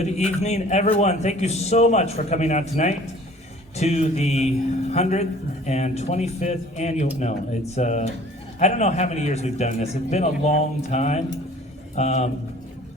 Good evening, everyone. Thank you so much for coming out tonight to the 125th annual, I don't know how many years we've done this. It's been a long time.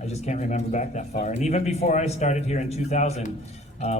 I just can't remember back that far. And even before I started here in 2000,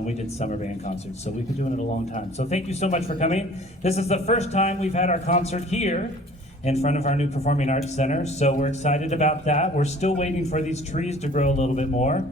we did summer band concerts. So we've been doing it a long time. So thank you so much for coming. This is the first time we've had our concert here in front of our new Performing Arts Center. So we're excited about that. We're still waiting for these trees to grow a little bit more.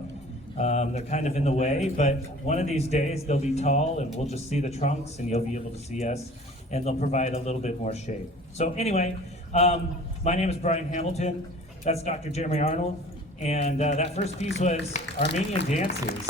They're kind of in the way, but one of these days they'll be tall and we'll just see the trunks and you'll be able to see us, and they'll provide a little bit more shade. So anyway, my name is Brian Hamilton. That's Dr. Jeremy Arnold. And that first piece was Armenian Dances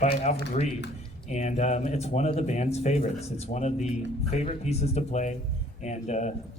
by Alfred Reed. And it's one of the band's favorites. It's one of the favorite pieces to play. And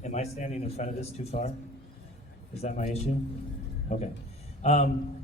am I standing in front of this too far? Is that my issue? Okay.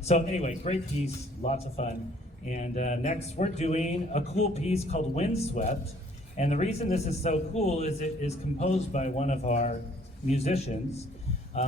So anyway, great piece, lots of fun. And next we're doing a cool piece called Windswept. And the reason this is so cool is it is composed by one of our musicians.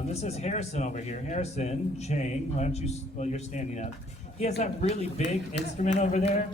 This is Harrison over here. Harrison Chang, why don't you, well, you're standing up. He has that really big instrument over there.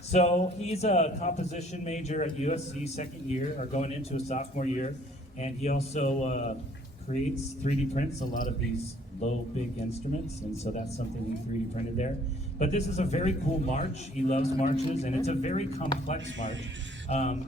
So he's a composition major at USC, second year, or going into a sophomore year. And he also creates 3D prints a lot of these low, big instruments, and so that's something he 3D printed there. But this is a very cool march. He loves marches, and it's a very complex march.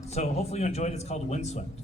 So hopefully you enjoyed it. It's called Windswept.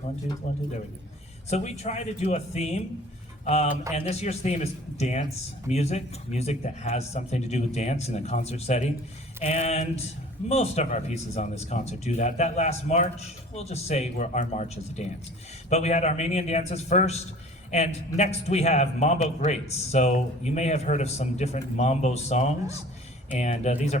1, 2, 1, 2. There we go. So we try to do a theme, and this year's theme is dance music, music that has something to do with dance in a concert setting. And most of our pieces on this concert do that. That last march, we'll just say our march is a dance. But we had Armenian dances first, and next we have Mambo Greats. So you may have heard of some different Mambo songs, and these are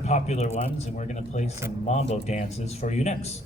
popular ones, and we're gonna play some Mambo dances for you next.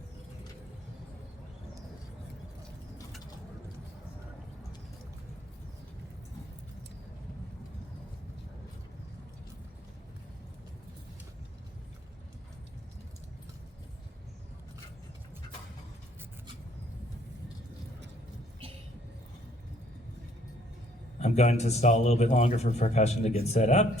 I'm going to stall a little bit longer for percussion to get set up.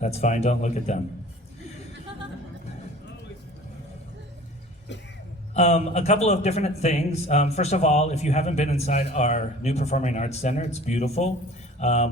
That's fine, don't look at them. A couple of different things. First of all, if you haven't been inside our new Performing Arts Center, it's beautiful.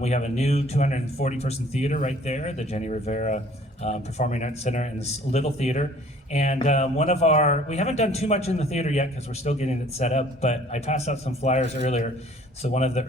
We have a new 240-person theater right there, the Jenny Rivera Performing Arts Center in this little theater. And we haven't done too much in the theater yet because we're still getting it set up, but I passed out some flyers earlier. So one of the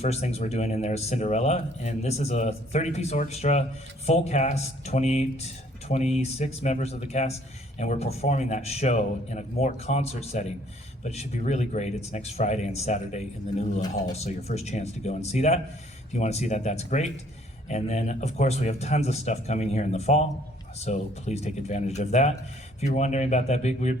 first things we're doing in there is Cinderella. And this is a 30-piece orchestra, full cast, 26 members of the cast, and we're performing that show in a more concert setting. But it should be really great. It's next Friday and Saturday in the Nula Hall, so your first chance to go and see that. If you want to see that, that's great. And then, of course, we have tons of stuff coming here in the fall, so please take advantage of that. If you're wondering about that big weird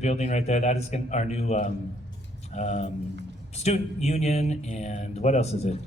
building right there, that is our new student union, and what else is it?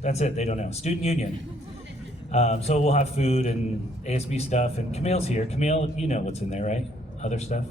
That's it, they don't know. Student union. So we'll have food and ASB stuff, and Camille's here. Camille, you know what's in there, right? Other stuff?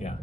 Yeah.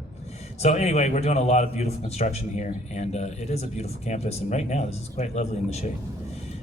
So anyway, we're doing a lot of beautiful construction here, and it is a beautiful campus, and right now this is quite lovely in the shade.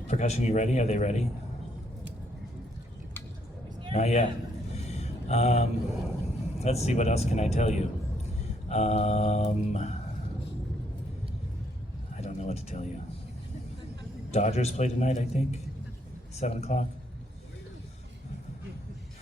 Percussion, you ready? Are they ready? Not yet. Let's see, what else can I tell you? I don't know what to tell you. Dodgers play tonight, I think, 7 o'clock.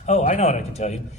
Oh, I know what I can tell you.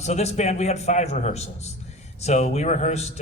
So this band, we had 5 rehearsals. So we rehearsed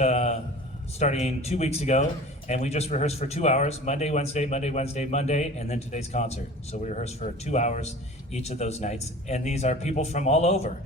starting 2 weeks ago, and we just rehearsed for 2 hours, Monday, Wednesday, Monday, Wednesday, Monday, and then today's concert. So we rehearsed for 2 hours each of those nights. And these are people from all over,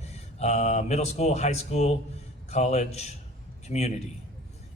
middle school, high school, college, community.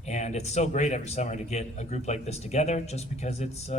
And it's so great every summer to get a group like this together, just because it's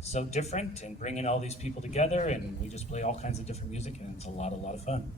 so different, and bringing all these people together, and we just play all kinds of different music, and it's a lot of fun.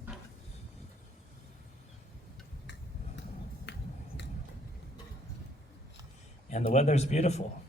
And the weather's beautiful.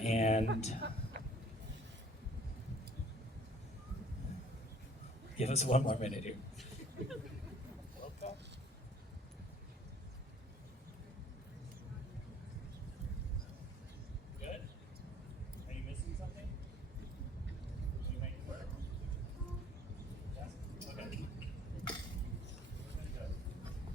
And give us 1 more minute here. Good? Are you missing something? Can you make it work? Yes? Okay.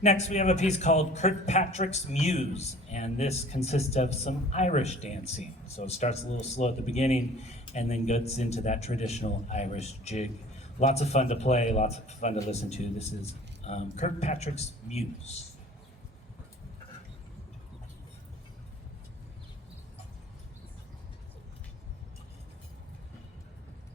Next, we have a piece called Kirkpatrick's Muse, and this consists of some Irish dancing. So it starts a little slow at the beginning and then gets into that traditional Irish jig. Lots of fun to play, lots of fun to listen to. This is Kirkpatrick's Muse.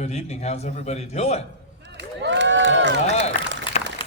Good evening. How's everybody doing? All right.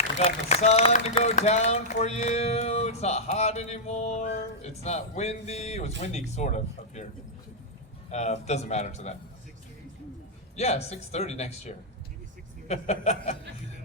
We got the sun to go down for you. It's not hot anymore. It's not windy. It was windy sort of up here. Doesn't matter to that. Yeah, 6:30 next year.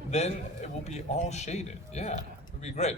Then it will be all shaded. Yeah, it'll be great.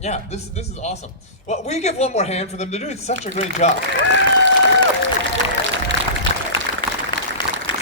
Yeah, this is awesome. Well, we give one more hand for them. They're doing such a great job.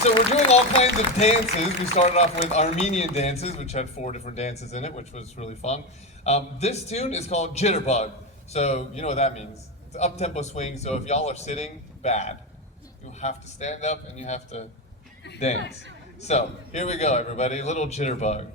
So we're doing all kinds of dances. We started off with Armenian dances, which had 4 different dances in it, which was really fun. This tune is called Jitterbug. So you know what that means. It's up-tempo swing, so if y'all are sitting, bad. You have to stand up and you have to dance. So here we go, everybody. Little Jitterbug.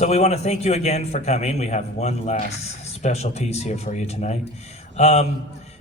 So we want to thank you again for coming. We have one last special piece here for you tonight.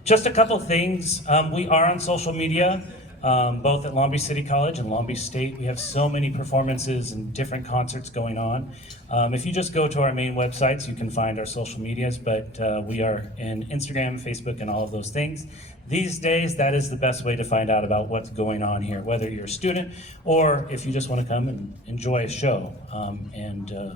Just a couple things. We are on social media, both at Long Beach City College and Long Beach State. We have so many performances and different concerts going on. If you just go to our main websites, you can find our social medias, but we are in Instagram, Facebook, and all of those things. These days, that is the best way to find out about what's going on here, whether you're a student or if you just want to come and enjoy a show.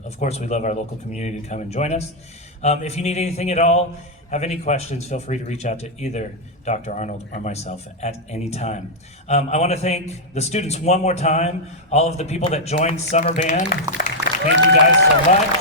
Of course, we love our local community to come and join us. If you need anything at all, have any questions, feel free to reach out to either Dr. Arnold or myself at any time. I want to thank the students one more time, all of the people that joined Summer Band. Thank you guys so much.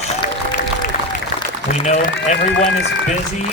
We know everyone is busy,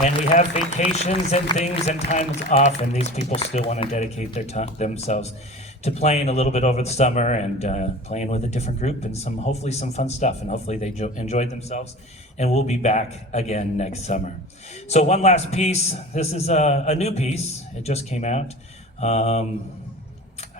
and we have vacations and things and times off, and these people still want to dedicate themselves to playing a little bit over the summer and playing with a different group and hopefully some fun stuff, and hopefully they enjoyed themselves, and we'll be back again next summer. So one last piece. This is a new piece. It just came out.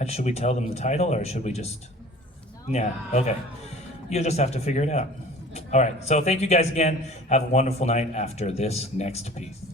Should we tell them the title, or should we just? Yeah, okay. You'll just have to figure it out. All right, so thank you guys again. Have a wonderful night after this next piece.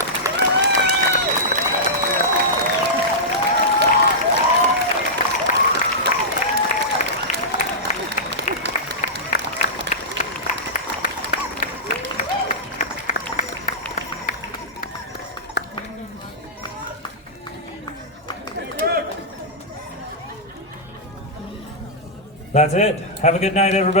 That's it. Have a good night, everybody.